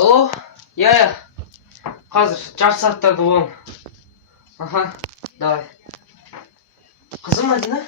Алло? Я. Қазір жарты сағаттарда боламын. Аха, давай. Қызым Мадина?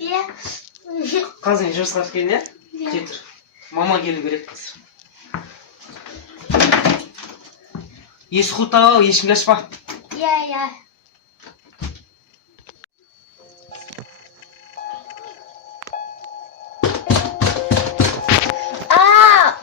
Иә. Қазір жұмысқа келдің, иә? Жетір. Мама келу керек қазір. Есі құлтау, ешкімге ашпа. Иә.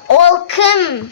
Ол кім?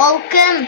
Ол кім?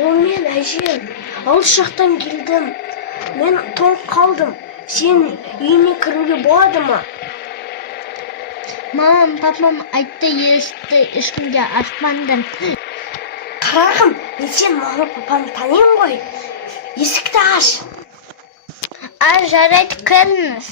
Ол мен әжем. Алыс жақтан келдім. Мен тоңып қалдым. Сен үйіне кіруге болады ма? Мамам, папам айтты, есікті ешкімге ашпаңдар. Қарағым, мен сен мама папаны танимын ғой. Есікті аш. Жарайды, кіріңіз.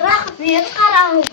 Рахмет, қарағым.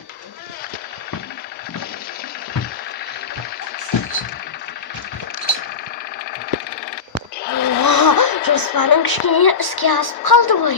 Жоспарың кішкене іске асып қалды ғой.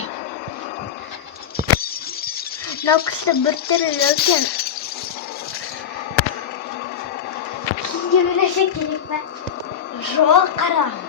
Мынау кісі бір түрі екен. Сізге бересе керек пе? Жоқ, қарағым.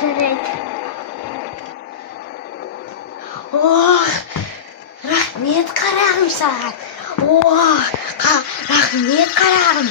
Жарайды. Рахмет, қарағым саған. Рахмет, қарағым.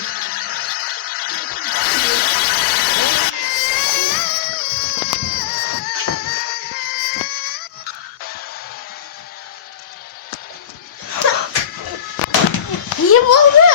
Не болды?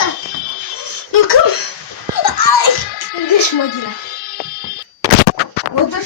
Кім? Еш, Мадина. Отыр.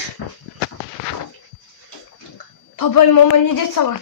Папай, мама не деді саған?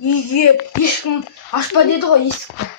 Үйге ешкім ашпа деді ғой есікті.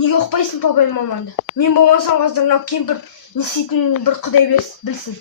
Неге ұқпайсың папай маманды? Мен болмасам қазір мынау кемпір не істейтінін бір құдай білсін.